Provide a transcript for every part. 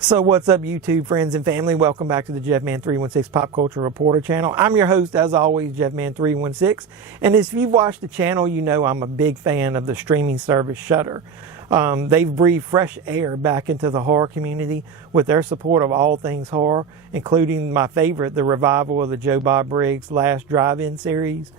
So what's up, YouTube friends and family? Welcome back to the JeffMan316 Pop Culture Reporter channel. I'm your host, as always, JeffMan316. And if you've watched the channel, you know I'm a big fan of the streaming service Shudder. They've breathed fresh air back into the horror community with their support of all things horror, including my favorite, the revival of the Joe Bob Briggs Last Drive-In series,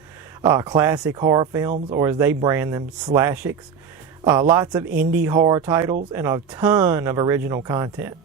classic horror films, or as they brand them, slashics. Lots of indie horror titles and a ton of original content.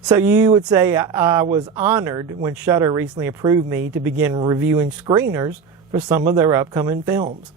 So you would say I was honored when Shudder recently approved me to begin reviewing screeners for some of their upcoming films.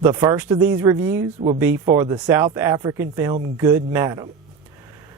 The first of these reviews will be for the South African film Good Madam.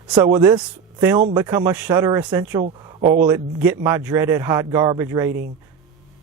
So will this film become a Shudder essential, or will it get my dreaded hot garbage rating?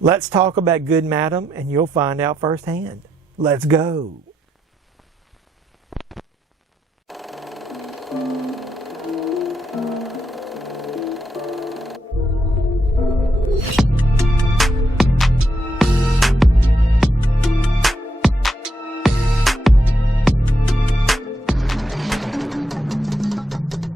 Let's talk about Good Madam and you'll find out firsthand. Let's go.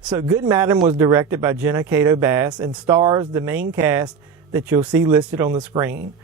So Good Madam was directed by Jenna Cato Bass and stars the main cast that you'll see listed on the screen.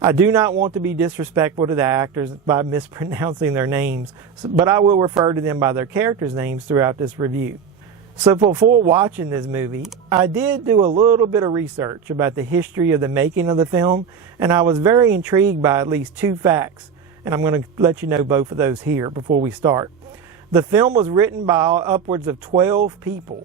I do not want to be disrespectful to the actors by mispronouncing their names, but I will refer to them by their characters' names throughout this review. So before watching this movie, I did do a little bit of research about the history of the making of the film, and I was very intrigued by at least two facts, and I'm going to let you know both of those here before we start. The film was written by upwards of 12 people.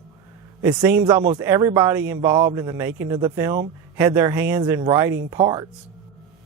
It seems almost everybody involved in the making of the film had their hands in writing parts.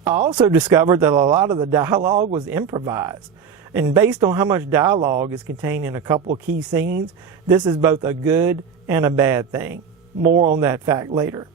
I also discovered that a lot of the dialogue was improvised. And based on how much dialogue is contained in a couple of key scenes, this is both a good and a bad thing. More on that fact later.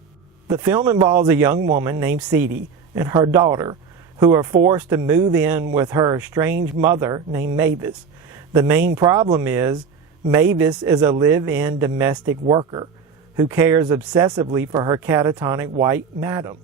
The film involves a young woman named Ceedie and her daughter, who are forced to move in with her estranged mother named Mavis. The main problem is Mavis is a live-in domestic worker who cares obsessively for her catatonic white madam.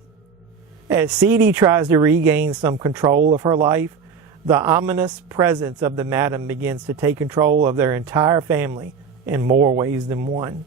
As Ceedie tries to regain some control of her life, the ominous presence of the madam begins to take control of their entire family in more ways than one.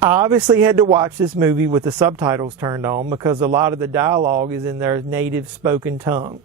I obviously had to watch this movie with the subtitles turned on because a lot of the dialogue is in their native spoken tongue.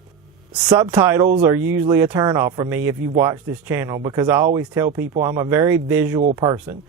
Subtitles are usually a turnoff for me if you watch this channel because I always tell people I'm a very visual person.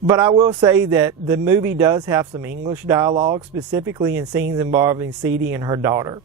But I will say that the movie does have some English dialogue, specifically in scenes involving Ceedie and her daughter.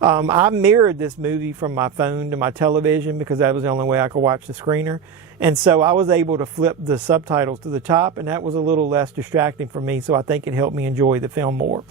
I mirrored this movie from my phone to my television because that was the only way I could watch the screener. And so I was able to flip the subtitles to the top, and that was a little less distracting for me, so I think it helped me enjoy the film more.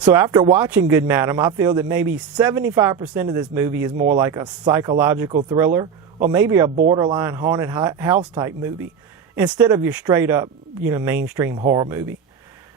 So after watching Good Madam, I feel that maybe 75% of this movie is more like a psychological thriller or maybe a borderline haunted house type movie instead of your straight up, mainstream horror movie.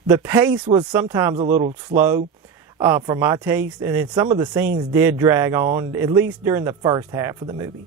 The pace was sometimes a little slow for my taste, and then some of the scenes did drag on, at least during the first half of the movie.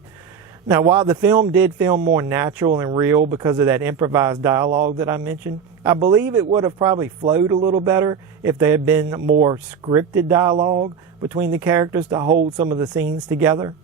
Now, while the film did feel more natural and real because of that improvised dialogue that I mentioned, I believe it would have probably flowed a little better if there had been more scripted dialogue between the characters to hold some of the scenes together.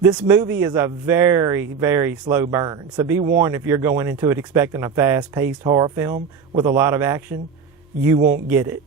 This movie is a very, very slow burn, so be warned if you're going into it expecting a fast-paced horror film with a lot of action, you won't get it.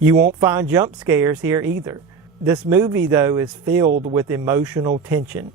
You won't find jump scares here either. This movie, though, is filled with emotional tension.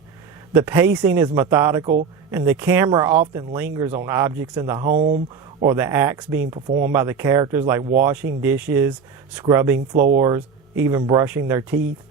The pacing is methodical, and the camera often lingers on objects in the home or the acts being performed by the characters, like washing dishes, scrubbing floors, even brushing their teeth.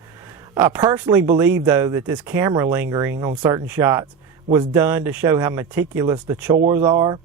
I personally believe, though, that this camera lingering on certain shots was done to show how meticulous the chores are,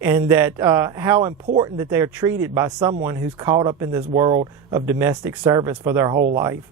and that how important that they are treated by someone who's caught up in this world of domestic service for their whole life.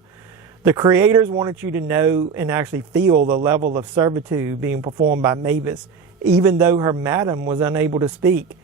The creators wanted you to know and actually feel the level of servitude being performed by Mavis, even though her madam was unable to speak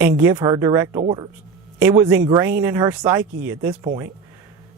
and give her direct orders. It was ingrained in her psyche at this point.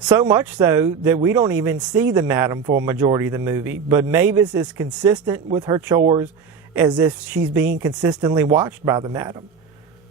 So much so that we don't even see the madam for a majority of the movie, but Mavis is consistent with her chores as if she's being consistently watched by the madam.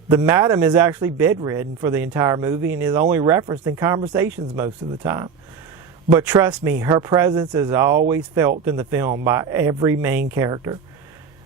The madam is actually bedridden for the entire movie and is only referenced in conversations most of the time. But trust me, her presence is always felt in the film by every main character.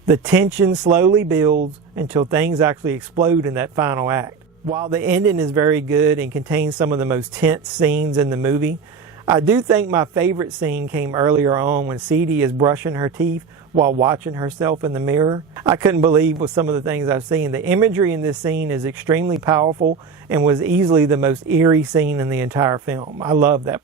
The tension slowly builds until things actually explode in that final act. While the ending is very good and contains some of the most tense scenes in the movie, I do think my favorite scene came earlier on when Ceedie is brushing her teeth while watching herself in the mirror. I couldn't believe with some of the things I've seen. The imagery in this scene is extremely powerful and was easily the most eerie scene in the entire film. I love that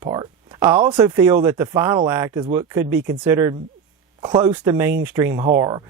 part. I also feel that the final act is what could be considered close to mainstream horror.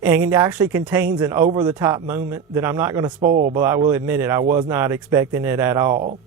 And it actually contains an over-the-top moment that I'm not going to spoil, but I will admit it, I was not expecting it at all.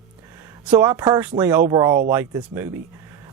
So I personally overall like this movie,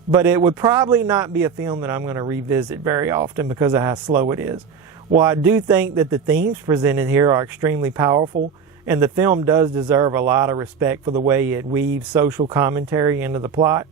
but it would probably not be a film that I'm going to revisit very often because of how slow it is. While I do think that the themes presented here are extremely powerful, and the film does deserve a lot of respect for the way it weaves social commentary into the plot,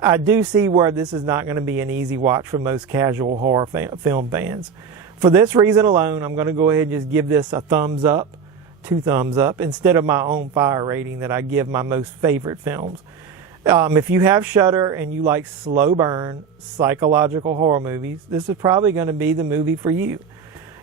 I do see where this is not going to be an easy watch for most casual horror film fans. For this reason alone, I'm going to go ahead and just give this a thumbs up, 2 thumbs up, instead of my own fire rating that I give my most favorite films. If you have Shudder and you like slow burn, psychological horror movies, this is probably going to be the movie for you.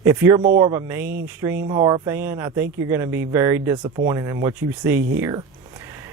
If you're more of a mainstream horror fan, I think you're going to be very disappointed in what you see here.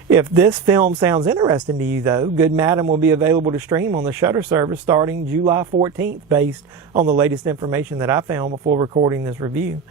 If this film sounds interesting to you, though, Good Madam will be available to stream on the Shudder service starting July 14th, based on the latest information that I found before recording this review.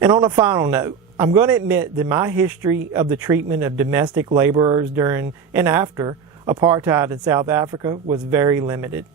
And on a final note, I'm going to admit that my history of the treatment of domestic laborers during and after apartheid in South Africa was very limited.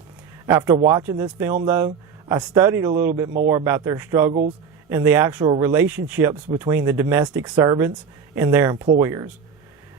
After watching this film, though, I studied a little bit more about their struggles and the actual relationships between the domestic servants and their employers.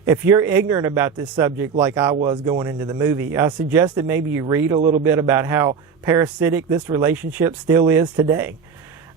If you're ignorant about this subject like I was going into the movie, I suggest that maybe you read a little bit about how parasitic this relationship still is today.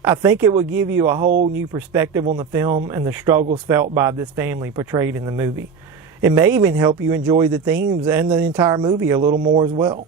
I think it would give you a whole new perspective on the film and the struggles felt by this family portrayed in the movie. It may even help you enjoy the themes and the entire movie a little more as well.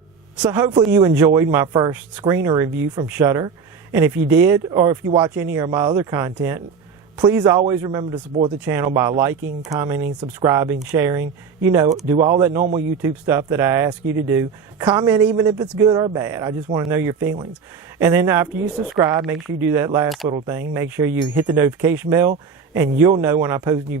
So hopefully you enjoyed my first screener review from Shudder. And if you did, or if you watch any of my other content, please always remember to support the channel by liking, commenting, subscribing, sharing. You know, do all that normal YouTube stuff that I ask you to do. Comment even if it's good or bad. I just want to know your feelings. And then after you subscribe, make sure you do that last little thing. Make sure you hit the notification bell, and you'll know when I post new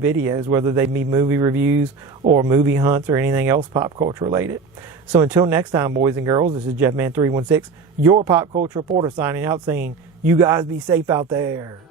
videos, whether they be movie reviews or movie hunts or anything else pop culture related. So until next time, boys and girls, this is JeffMan316, your pop culture reporter, signing out saying, you guys be safe out there.